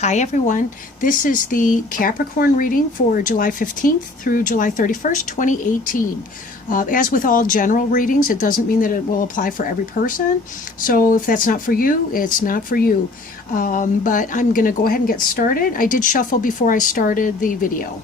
Hi everyone, this is the Capricorn reading for July 15th through July 31st, 2018. As with all general readings, it doesn't mean that it will apply for every person. So if that's not for you, it's not for you. But I'm going to go ahead and get started. I did shuffle before I started the video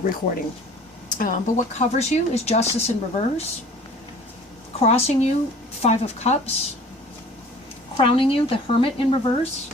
recording. But what covers you is Justice in reverse, crossing you, Five of Cups, crowning you, the Hermit in reverse,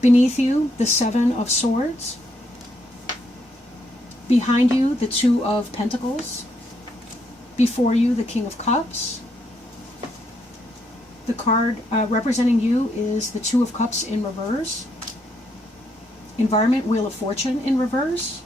beneath you, the Seven of Swords. Behind you, the Two of Pentacles. Before you, the King of Cups. The card representing you is the Two of Cups in reverse. Environment, Wheel of Fortune in reverse.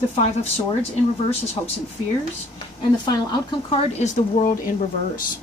The Five of Swords in reverse is Hopes and Fears. And the final outcome card is the World in reverse.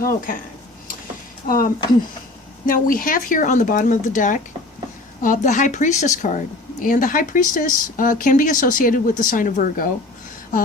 Okay. Now we have here on the bottom of the deck the High Priestess card. And the High Priestess can be associated with the sign of Virgo.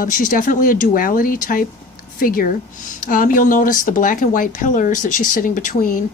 She's definitely a duality type figure. You'll notice the black and white pillars that she's sitting between.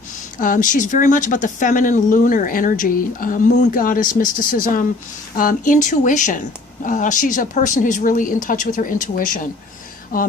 She's very much about the feminine lunar energy, moon goddess, mysticism, intuition. She's a person who's really in touch with her intuition.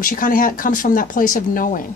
She kind of comes from that place of knowing.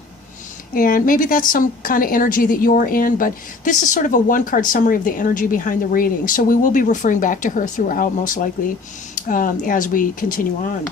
And maybe that's some kind of energy that you're in, but this is sort of a one-card summary of the energy behind the reading. So we will be referring back to her throughout, most likely, as we continue on.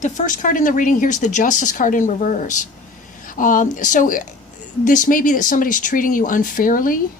The first card in the reading, here's the Justice card in reverse. So this may be that somebody's treating you unfairly,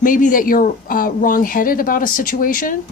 maybe that you're wrong-headed about a situation,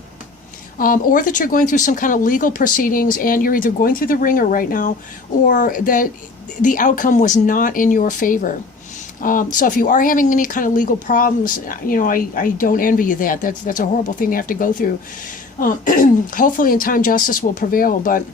or that you're going through some kind of legal proceedings and you're either going through the ringer right now or that the outcome was not in your favor. So if you are having any kind of legal problems, you know, I don't envy you that. That's a horrible thing to have to go through. Hopefully in time justice will prevail, but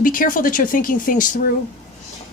be careful that you're thinking things through.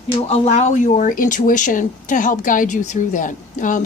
You know, allow your intuition to help guide you through that.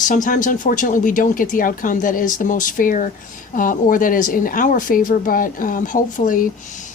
Sometimes, unfortunately, we don't get the outcome that is the most fair or that is in our favor, but hopefully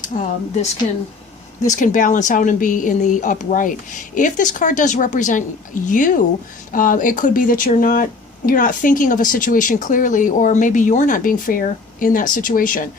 this can balance out and be in the upright. If this card does represent you, it could be that you're not thinking of a situation clearly, or maybe you're not being fair in that situation.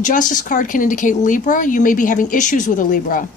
Justice card can indicate Libra. You may be having issues with a Libra.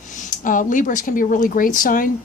Libras can be a really great sign.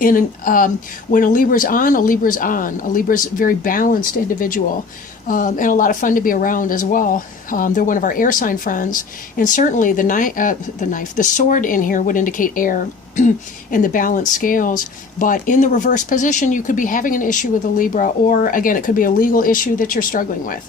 When a Libra's on, a Libra's on. A Libra's a very balanced individual and a lot of fun to be around as well. They're one of our air sign friends, and certainly the sword in here would indicate air and the balanced scales. But in the reverse position, you could be having an issue with a Libra, or again, it could be a legal issue that you're struggling with.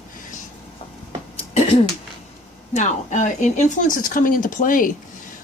Now, an influence that's coming into play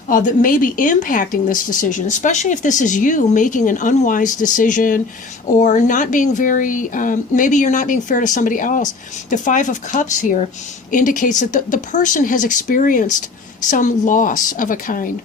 that may be impacting this decision, especially if this is you making an unwise decision or not being very, maybe you're not being fair to somebody else. The Five of Cups here indicates that the person has experienced some loss of a kind.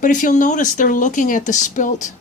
But if you'll notice, they're looking at the spilt,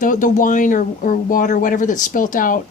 the wine or water, whatever that's spilt out,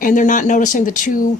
and they're not noticing the two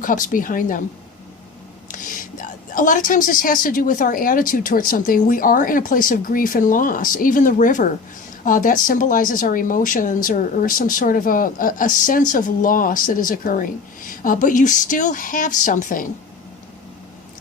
cups behind them. A lot of times this has to do with our attitude towards something. We are in a place of grief and loss. Even the river, that symbolizes our emotions or some sort of a sense of loss that is occurring. But you still have something,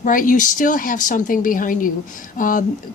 right? You still have something behind you.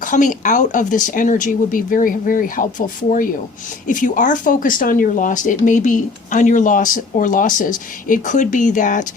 Coming out of this energy would be very, very helpful for you. If you are focused on your loss, it may be on your loss or losses. It could be that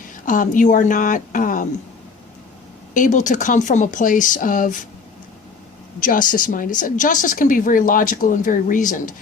you are not able to come from a place of justice mind. Justice can be very logical and very reasoned.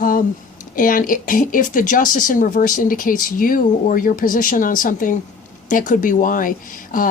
And if the justice in reverse indicates you or your position on something, that could be why.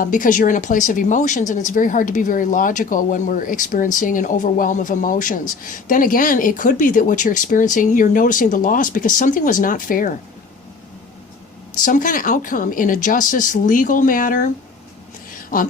Because you're in a place of emotions, and it's very hard to be very logical when we're experiencing an overwhelm of emotions. Then again, it could be that what you're experiencing, you're noticing the loss because something was not fair. Some kind of outcome in a justice legal matter,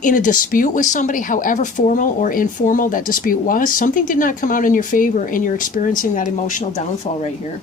in a dispute with somebody, however formal or informal that dispute was, something did not come out in your favor and you're experiencing that emotional downfall right here.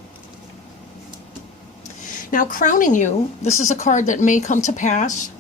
Now, crowning you, this is a card that may come to pass.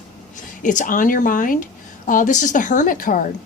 It's on your mind. This is the Hermit card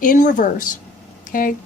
in reverse. Okay.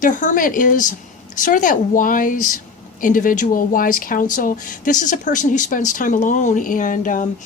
The Hermit is sort of that wise individual, wise counsel. This is a person who spends time alone and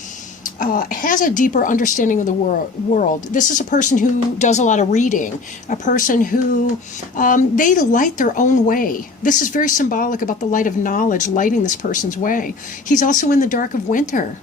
has a deeper understanding of the world. This is a person who does a lot of reading, a person who, they light their own way. This is very symbolic about the light of knowledge lighting this person's way. He's also in the dark of winter.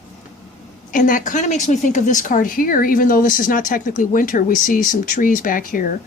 And that kind of makes me think of this card here, even though this is not technically winter. We see some trees back here,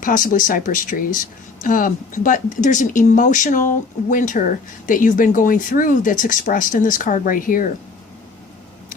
possibly cypress trees. But there's an emotional winter that you've been going through that's expressed in this card right here.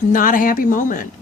Not a happy moment,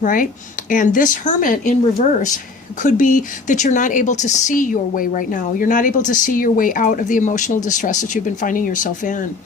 right? And this Hermit in reverse could be that you're not able to see your way right now. You're not able to see your way out of the emotional distress that you've been finding yourself in.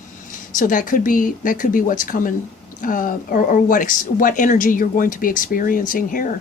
So that could be what's coming, or what energy you're going to be experiencing here.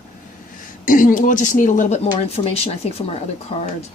We'll just need a little bit more information, I think, from our other cards.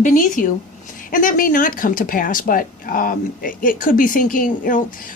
Beneath you, and that may not come to pass, but it could be thinking,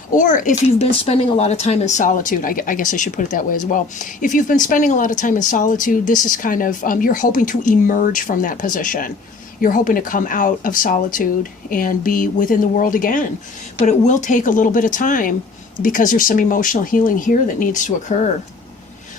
or if you've been spending a lot of time in solitude, I guess I should put it that way as well. If you've been spending a lot of time in solitude, this is kind of, you're hoping to emerge from that position. You're hoping to come out of solitude and be within the world again. But it will take a little bit of time because there's some emotional healing here that needs to occur.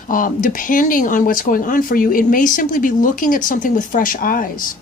Depending on what's going on for you, it may simply be looking at something with fresh eyes.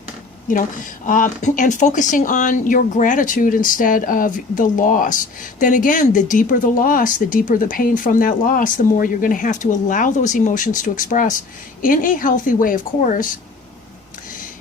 And focusing on your gratitude instead of the loss. Then again, the deeper the loss, the deeper the pain from that loss, the more you're going to have to allow those emotions to express in a healthy way, of course,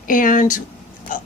and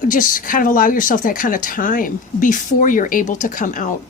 just kind of allow yourself that kind of time before you're able to come out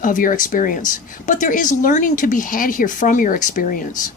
of your experience. But there is learning to be had here from your experience.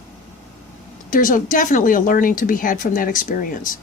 There's definitely a learning to be had from that experience.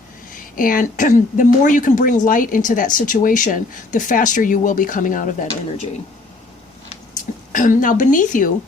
And the more you can bring light into that situation, the faster you will be coming out of that energy. Now, beneath you,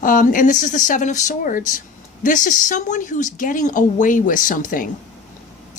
and this is the Seven of Swords, this is someone who's getting away with something.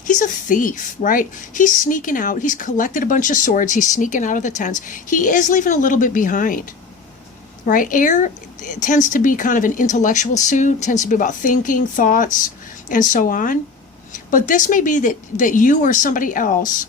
He's a thief, right? He's sneaking out. He's collected a bunch of swords. He's sneaking out of the tents. He is leaving a little bit behind, right? Air tends to be kind of an intellectual suit, tends to be about thinking, thoughts, and so on. But this may be that you or somebody else,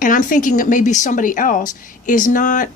and I'm thinking that maybe somebody else is not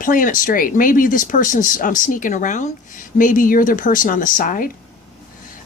playing it straight. Maybe this person's sneaking around. Maybe you're the person on the side.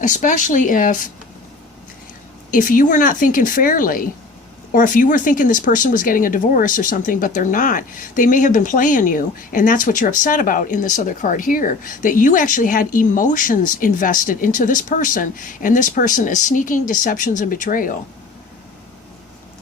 Especially if you were not thinking fairly, or if you were thinking this person was getting a divorce or something, but they're not, they may have been playing you, and that's what you're upset about in this other card here, that you actually had emotions invested into this person, and this person is sneaking, deceptions, and betrayal.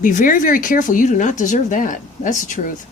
Be very, very careful. You do not deserve that. That's the truth.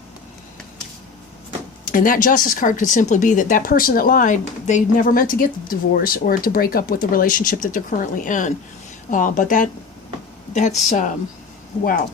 And that Justice card could simply be that person that lied, they never meant to get the divorce or to break up with the relationship that they're currently in. But that's... wow.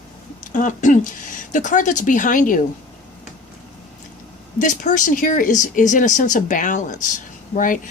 The card that's behind you, this person here is in a sense of balance, right?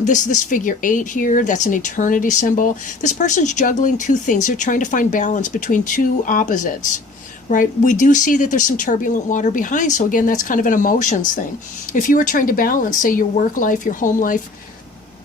This figure 8 here, that's an eternity symbol. This person's juggling two things. They're trying to find balance between two opposites, right? We do see that there's some turbulent water behind. So again, that's kind of an emotions thing. If you were trying to balance, say, your work life, your home life,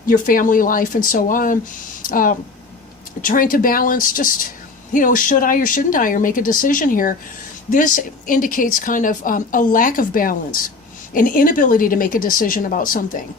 your family life, and so on, trying to balance just... should I or shouldn't I, or make a decision here? This indicates kind of a lack of balance, an inability to make a decision about something,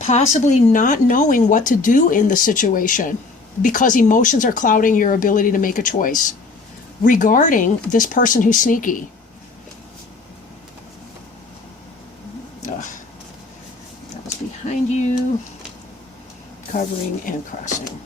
possibly not knowing what to do in the situation because emotions are clouding your ability to make a choice regarding this person who's sneaky. That was behind you, covering and crossing.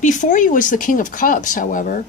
Before you is the King of Cups, however.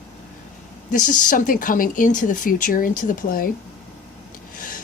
This is something coming into the future, into the play.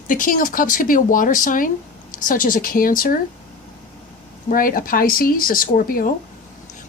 The King of Cups could be a water sign, such as a Cancer, right? A Pisces, a Scorpio.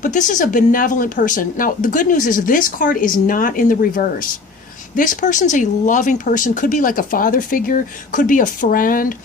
But this is a benevolent person. Now, the good news is this card is not in the reverse. This person's a loving person, could be like a father figure, could be a friend,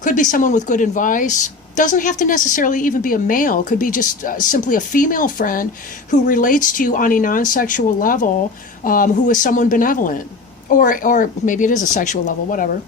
could be someone with good advice. Doesn't have to necessarily even be a male. Could be just simply a female friend who relates to you on a non-sexual level, who is someone benevolent. Or maybe it is a sexual level, whatever.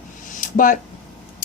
But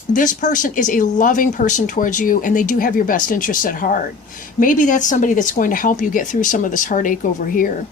this person is a loving person towards you, and they do have your best interests at heart. Maybe that's somebody that's going to help you get through some of this heartache over here.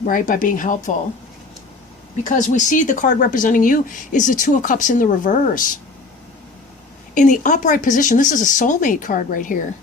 right, by being helpful. Because we see the card representing you is the Two of Cups in the reverse. In the upright position, this is a soulmate card right here.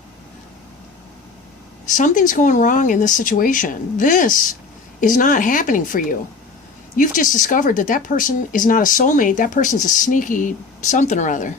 Something's going wrong in this situation. This is not happening for you. You've just discovered that that person is not a soulmate. That person's a sneaky something or other.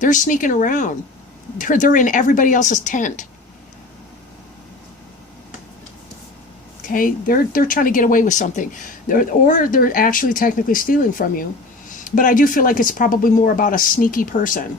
They're sneaking around. They're in everybody else's tent. Okay, they're trying to get away with something, or they're actually technically stealing from you. But I do feel like it's probably more about a sneaky person,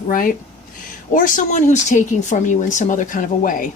right? Or someone who's taking from you in some other kind of a way.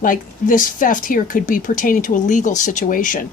Like this theft here could be pertaining to a legal situation.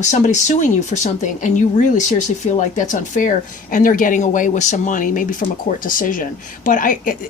Somebody's suing you for something and you really seriously feel like that's unfair and they're getting away with some money, maybe from a court decision. But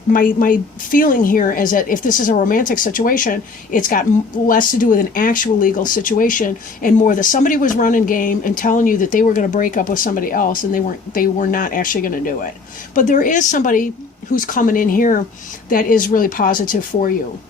my feeling here is that if this is a romantic situation, it's got less to do with an actual legal situation and more that somebody was running game and telling you that they were going to break up with somebody else and they were not actually going to do it. But there is somebody who's coming in here that is really positive for you.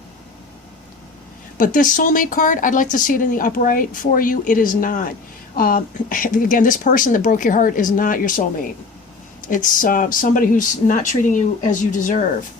But this soulmate card, I'd like to see it in the upright for you. It is not. Again, this person that broke your heart is not your soulmate. It's somebody who's not treating you as you deserve.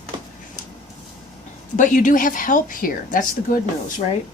But you do have help here. That's the good news, right?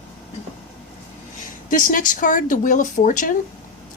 This next card, the Wheel of Fortune,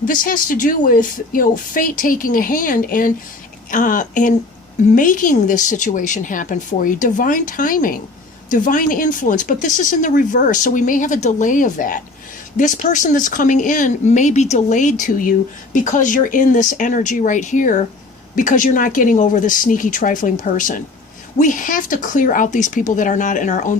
this has to do with, fate taking a hand and making this situation happen for you. Divine timing. Divine influence, but this is in the reverse, so we may have a delay of that. This person that's coming in may be delayed to you because you're in this energy right here, because you're not getting over this sneaky, trifling person. We have to clear out these people that are not in our own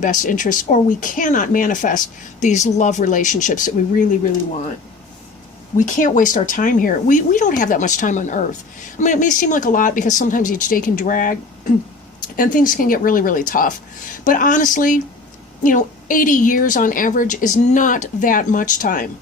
best interest, or we cannot manifest these love relationships that we really, really want. We can't waste our time here. We don't have that much time on Earth. I mean, it may seem like a lot because sometimes each day can drag and things can get really, really tough. But honestly, 80 years on average is not that much time.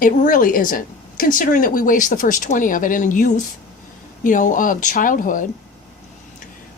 It really isn't. Considering that we waste the first 20 of it in youth, childhood,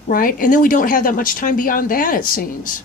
right? And then we don't have that much time beyond that, it seems.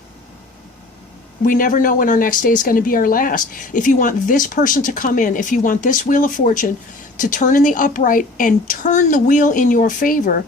We never know when our next day is going to be our last. If you want this person to come in, if you want this Wheel of Fortune to turn in the upright and turn the wheel in your favor,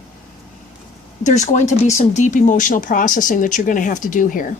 there's going to be some deep emotional processing that you're going to have to do here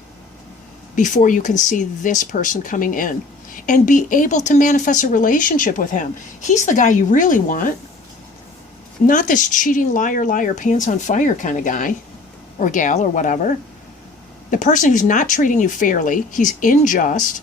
before you can see this person coming in and be able to manifest a relationship with him. He's the guy you really want, not this cheating, liar, pants on fire kind of guy or gal or whatever. The person who's not treating you fairly, he's unjust,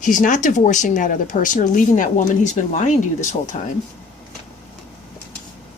he's not divorcing that other person or leaving that woman he's been lying to you this whole time.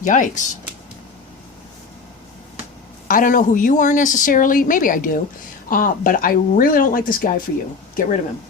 Yikes. I don't know who you are necessarily. Maybe I do. But I really don't like this guy for you. Get rid of him.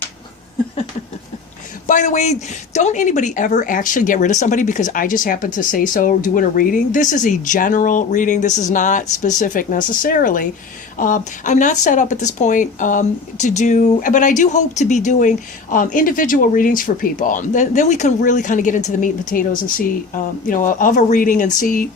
By the way, don't anybody ever actually get rid of somebody because I just happen to say so doing a reading. This is a general reading. This is not specific necessarily. I'm not set up at this point to do, but I do hope to be doing individual readings for people. Then we can really kind of get into the meat and potatoes and see, of a reading and see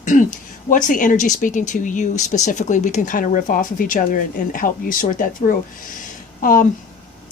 what's the energy speaking to you specifically. We can kind of riff off of each other and help you sort that through.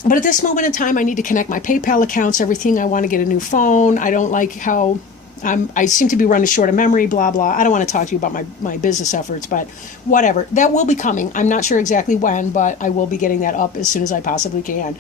But at this moment in time, I need to connect my PayPal accounts, everything. I want to get a new phone. I don't like how I seem to be running short of memory, blah, blah. I don't want to talk to you about my business efforts, but whatever. That will be coming. I'm not sure exactly when, but I will be getting that up as soon as I possibly can.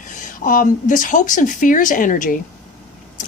This hopes and fears energy,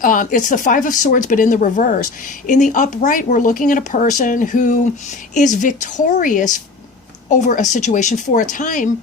it's the Five of Swords, but in the reverse. In the upright, we're looking at a person who is victorious over a situation for a time,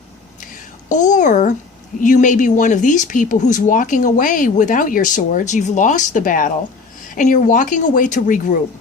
or you may be one of these people who's walking away without your swords. You've lost the battle, and you're walking away to regroup.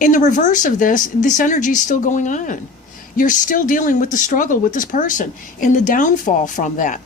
In the reverse of this energy is still going on. You're still dealing with the struggle with this person and the downfall from that.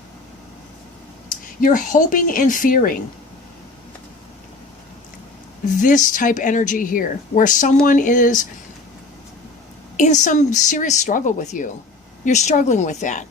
You're hoping and fearing this type energy here, where someone is in some serious struggle with you. You're struggling with that.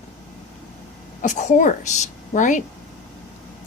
Of course, right?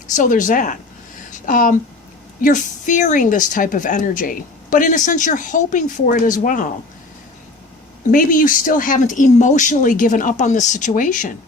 So there's that. You're fearing this type of energy, but in a sense, you're hoping for it as well. Maybe you still haven't emotionally given up on this situation.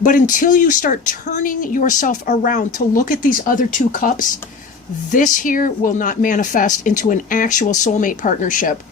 But until you start turning yourself around to look at these other two cups, this here will not manifest into an actual soulmate partnership.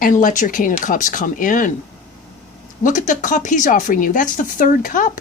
And let your King of Cups come in. Look at the cup he's offering you. That's the third cup.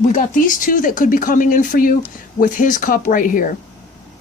We got these two that could be coming in for you with his cup right here.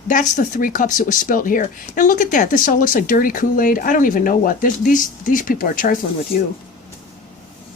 That's the 3 cups that was spilt here. And look at that. This all looks like dirty Kool-Aid. I don't even know what. These people are trifling with you.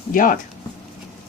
Yuck.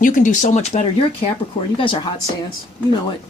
You can do so much better. You're a Capricorn. You guys are hot sans. You know it.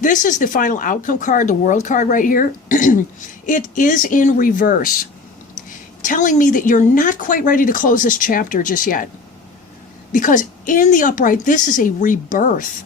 This is the final outcome card, the World card right here. It is in reverse, telling me that you're not quite ready to close this chapter just yet. Because in the upright, this is a rebirth,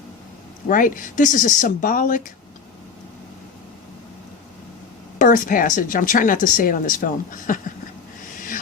right? This is a symbolic birth passage. I'm trying not to say it on this film.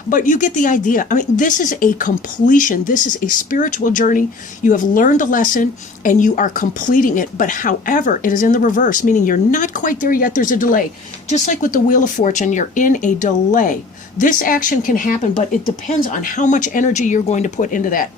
But you get the idea. I mean, this is a completion. This is a spiritual journey. You have learned a lesson and you are completing it. But however, it is in the reverse, meaning you're not quite there yet. There's a delay. Just like with the Wheel of Fortune, you're in a delay. This action can happen, but it depends on how much energy you're going to put into that.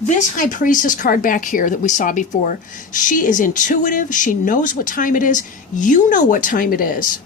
This High Priestess card back here that we saw before, she is intuitive. She knows what time it is. You know what time it is.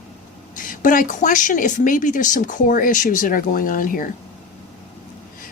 But I question if maybe there's some core issues that are going on here.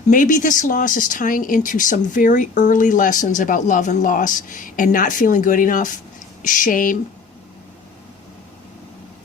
Maybe this loss is tying into some very early lessons about love and loss and not feeling good enough, shame.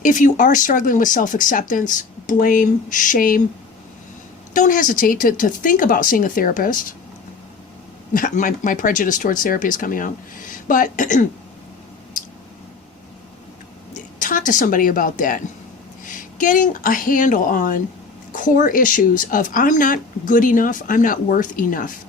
If you are struggling with self-acceptance, blame, shame, don't hesitate to think about seeing a therapist. My prejudice towards therapy is coming out. But talk to somebody about that. Getting a handle on core issues of I'm not good enough, I'm not worth enough.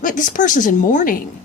But this person's in mourning.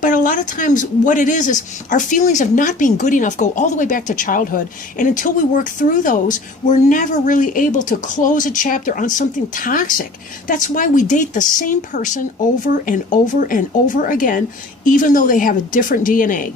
But a lot of times what it is our feelings of not being good enough go all the way back to childhood. And until we work through those, we're never really able to close a chapter on something toxic. That's why we date the same person over and over and over again, even though they have a different DNA.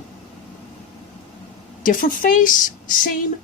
Different face, same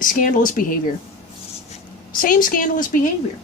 scandalous behavior. Same scandalous behavior.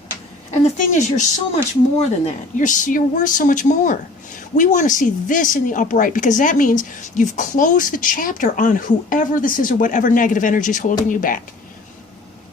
And the thing is, you're so much more than that. You're worth so much more. We want to see this in the upright because that means you've closed the chapter on whoever this is or whatever negative energy is holding you back.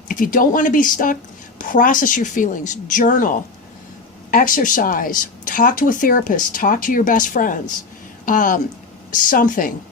If you don't want to be stuck, process your feelings, journal, exercise, talk to a therapist, talk to your best friends, something.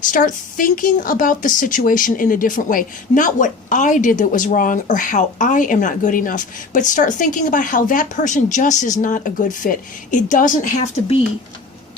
Start thinking about the situation in a different way. Not what I did that was wrong or how I am not good enough, but start thinking about how that person just is not a good fit. It doesn't have to be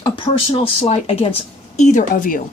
a personal slight against either of you.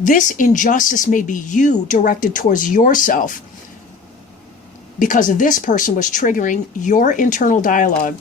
This injustice may be you directed towards yourself because this person was triggering your internal dialogue.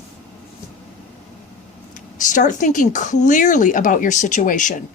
Start thinking clearly about your situation.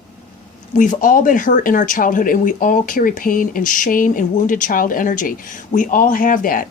We've all been hurt in our childhood and we all carry pain and shame and wounded child energy. We all have that.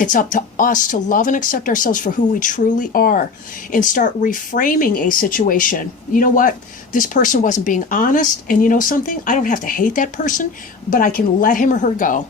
It's up to us to love and accept ourselves for who we truly are and start reframing a situation. You know what? This person wasn't being honest, and you know something? I don't have to hate that person, but I can let him or her go.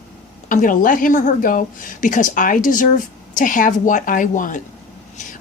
I'm going to let him or her go because I deserve to have what I want.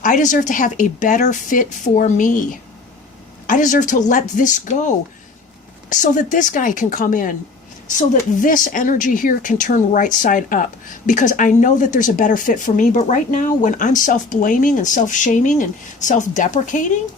I deserve to have a better fit for me. I deserve to let this go so that this guy can come in, so that this energy here can turn right side up, because I know that there's a better fit for me. But right now, when I'm self-blaming and self-shaming and self-deprecating,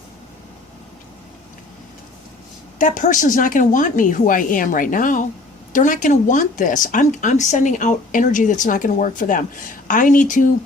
that person's not going to want me who I am right now. They're not going to want this. I'm sending out energy that's not going to work for them. I need to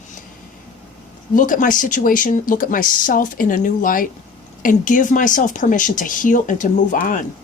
look at my situation, look at myself in a new light, and give myself permission to heal and to move on.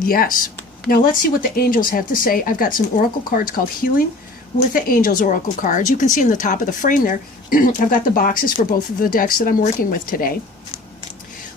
Yes. Now let's see what the angels have to say. I've got some oracle cards called Healing with the Angels oracle cards. You can see in the top of the frame there, I've got the boxes for both of the decks that I'm working with today.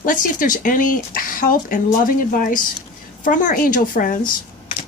Let's see if there's any help and loving advice from our angel friends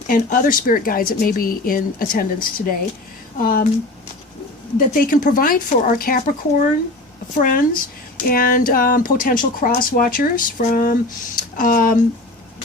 and other spirit guides that may be in attendance today that they can provide for our Capricorn friends and potential cross watchers from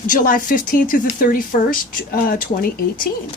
July 15th through the 31st, 2018.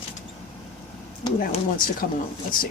Ooh, that one wants to come out. Let's see.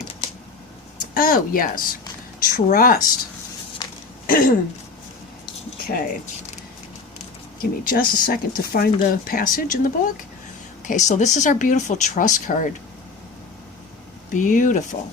Oh, yes. Trust. Okay. Give me just a second to find the passage in the book. Okay, so this is our beautiful trust card. Beautiful.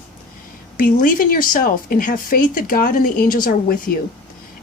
Believe in yourself and have faith that God and the angels are with you.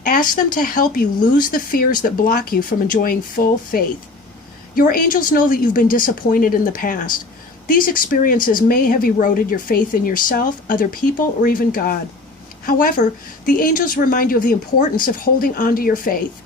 Ask them to help you lose the fears that block you from enjoying full faith. Your angels know that you've been disappointed in the past. These experiences may have eroded your faith in yourself, other people, or even God. However, the angels remind you of the importance of holding on to your faith.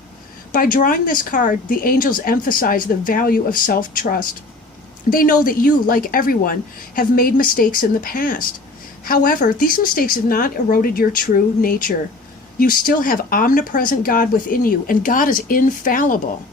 By drawing this card, the angels emphasize the value of self-trust. They know that you, like everyone, have made mistakes in the past. However, these mistakes have not eroded your true nature. You still have omnipresent God within you, and God is infallible.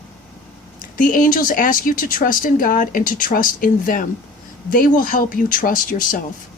The angels ask you to trust in God and to trust in them. They will help you trust yourself.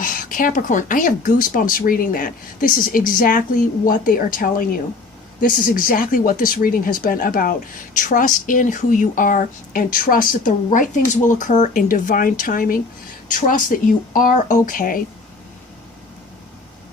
Oh, Capricorn, I have goosebumps reading that. This is exactly what they are telling you. This is exactly what this reading has been about. Trust in who you are and trust that the right things will occur in divine timing. Trust that you are okay.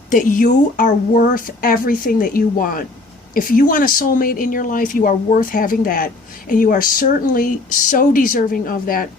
That you are worth everything that you want. If you want a soulmate in your life, you are worth having that. And you are certainly so deserving of that.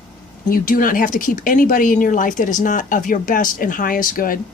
You do not have to keep anybody in your life that is not of your best and highest good.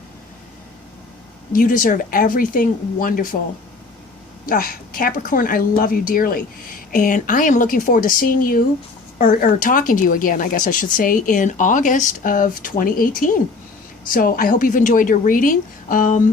You deserve everything wonderful. Capricorn, I love you dearly. And I am looking forward to seeing you, or talking to you again, I guess I should say, in August of 2018. So I hope you've enjoyed your reading.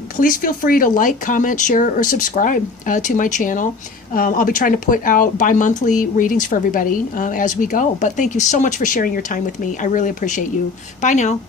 Please feel free to like, comment, share, or subscribe to my channel. I'll be trying to put out bi-monthly readings for everybody as we go. But thank you so much for sharing your time with me. I really appreciate you. Bye now.